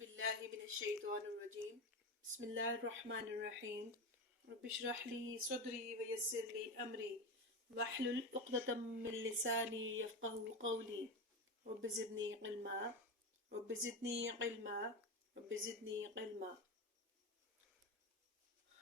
बिल्लाहि मिनश्शैतानिर्रजीम बिस्मिल्लाहिर्रहमानिर्रहीम रब्बि इश्रह ली सदरी व यस्सिर ली अमरी वहलुल उक़दतम मिन लिसानी यफ़क़हू क़ौली रब्बि ज़िदनी इल्मा रब्बि ज़िदनी इल्मा रब्बि ज़िदनी इल्मा।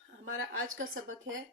हमारा आज का सबक है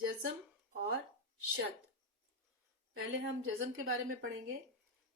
जज़म और शद। पहले हम जज़म के बारे में पढ़ेंगे।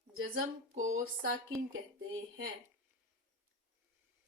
जज़म को साकिन कहते हैं।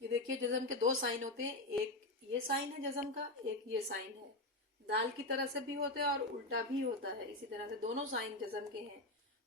ये देखिए, जज़म के दो साइन होते हैं, एक ये साइन है जज़म का, एक ये साइन है। दाल की तरह से भी होता है और उल्टा भी होता है। इसी तरह से दोनों साइन जज़म के हैं।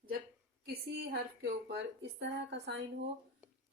जब किसी हर्फ के ऊपर इस तरह का साइन हो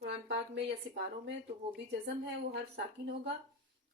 कुरान पाक में या सिपारों में, तो वो भी जज़म है, वो हर्फ साकिन होगा।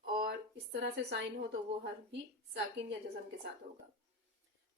और इस तरह से साइन हो तो वो हर्फ भी साकिन या जज़म के साथ होगा।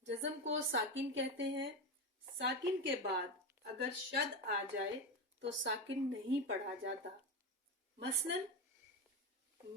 जज़म को साकिन कहते हैं। साकिन के बाद अगर शद आ जाए तो साकिन नहीं पढ़ा जाता। मसलन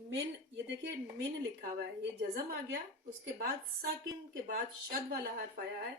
मिन, ये देखिए मिन लिखा हुआ है, ये जज़म आ गया, उसके बाद साकिन के बाद शद वाला हर्फ आया है,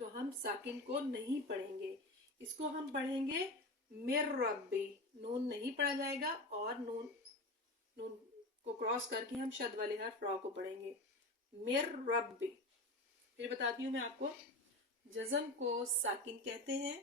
तो हम साकिन को नहीं पढ़ेंगे। इसको हम पढ़ेंगे मिर रब्बी। नून नहीं पढ़ा जाएगा और नून को क्रॉस करके हम शद वाले हर्फ रॉ को पढ़ेंगे, मिर रब्बी। फिर बताती हूँ मैं आपको। जज़म को साकिन कहते हैं।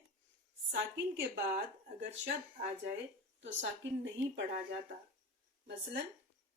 साकिन के बाद अगर शद आ जाए तो साकिन नहीं पढ़ा जाता। मसलन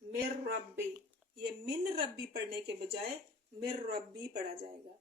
मिर रब्बी, ये मिन रब्बी पढ़ने के बजाय मिर रब्बी पढ़ा जाएगा।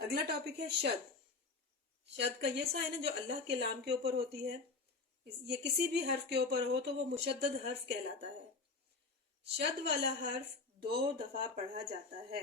अगला टॉपिक है शद। शद का ये साइन है जो अल्लाह के लाम के ऊपर होती है। ये किसी भी हर्फ के ऊपर हो तो वो मुशद्दद हर्फ कहलाता है। शद वाला हर्फ दो दफा पढ़ा जाता है,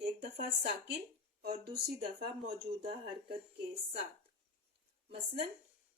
एक दफा साकिन और दूसरी दफा मौजूदा हरकत के साथ। मसलन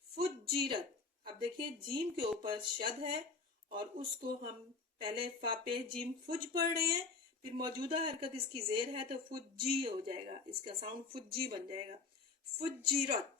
फुज्जिरत, अब देखिए जीम के ऊपर शद है और उसको हम पहले फा पे जीम फुज पढ़ रहे हैं, फिर मौजूदा हरकत इसकी जेर है तो फुज्जी हो जाएगा, इसका साउंड फुज्जी बन जाएगा, फुज्जिरत।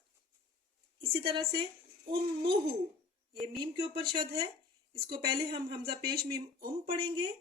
इसी तरह से उम्मुहु, ये मीम के ऊपर शद है, इसको पहले हम हमजा पेश मीम पढ़ेंगे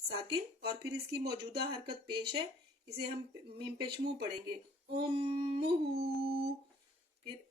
साकिन, और फिर इसकी मौजूदा हरकत पेश है, इसे हम मीम पेश मुंह पढ़ेंगे, उम्मुहु। फिर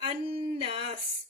अन्नास,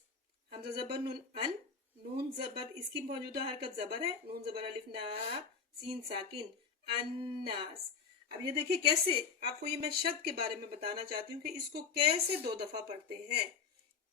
हमजा जबर नून अन, नून जबर, इसकी मौजूदा हरकत जबर है, नून जबर अलिफ ना, सीन साकिन, अन्नास। अब ये देखिए कैसे, आपको ये मैं शद के बारे में बताना चाहती हूँ कि इसको कैसे दो दफा पढ़ते हैं।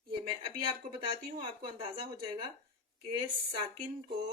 ये मैं अभी आपको बताती हूँ, आपको अंदाजा हो जाएगा कि साकिन को,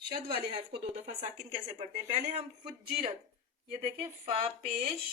शद वाले हर्फ को दो दफा साकिन कैसे पढ़ते हैं। पहले हम फुज्जिरत, ये देखिए फा पेश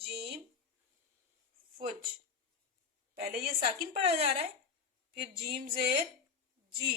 जीम फुज, पहले ये साकिन पढ़ा जा रहा है, फिर जीम जेर जी,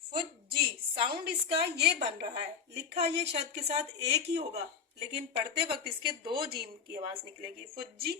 फुज्जी। साउंड इसका ये बन रहा है, लिखा ये शद के साथ एक ही होगा, लेकिन पढ़ते वक्त इसके दो जीम की आवाज निकलेगी, फुज्जी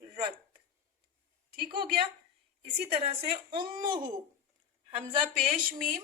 रत। ठीक हो गया। इसी तरह से उम्मुहु, हमजा पेश मीम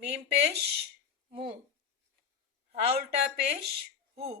मीम पेश मु, हा उल्टा पेश हु,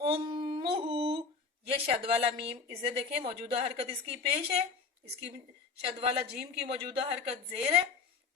उम्मुहु। ये शद वाला मीम, इसे देखें मौजूदा हरकत इसकी पेश है, इसकी शद वाला जीम की मौजूदा हरकत जेर है,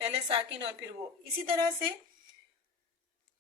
पहले साकिन और फिर वो। इसी तरह से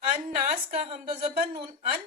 अन्नास का हमजा जबर नून अन,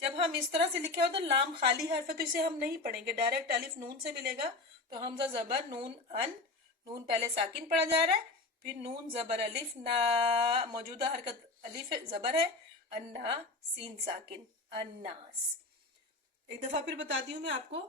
जब हम इस तरह से लिखे हो तो लाम खाली हर्फ है, तो इसे हम नहीं पढ़ेंगे, डायरेक्ट अलिफ नून से मिलेगा, तो हमजा जबर नून अन, नून पहले साकिन पढ़ा जा रहा है, फिर नून जबर अलिफ ना, मौजूदा हरकत अलिफ जबर है, अन्ना सीन साकिन, अन्नास। एक दफा फिर बताती हूँ मैं आपको।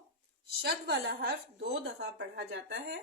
शद वाला हर्फ दो दफा पढ़ा जाता है,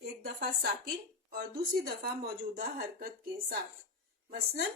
एक दफा साकिन और दूसरी दफा मौजूदा हरकत के साथ। मसलन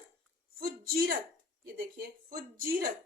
फुज्जिरत, ये देखिए फुज्जिरत,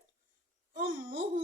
उम्मुहु,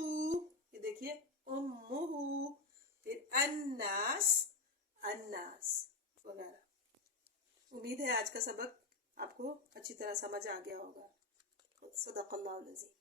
ये देखिए उम्मुहु, फिर अन्नास, अन्नास वगैरह। उम्मीद है आज का सबक आपको अच्छी तरह समझ आ गया होगा। सदक़ल्लाहुल अज़ीम।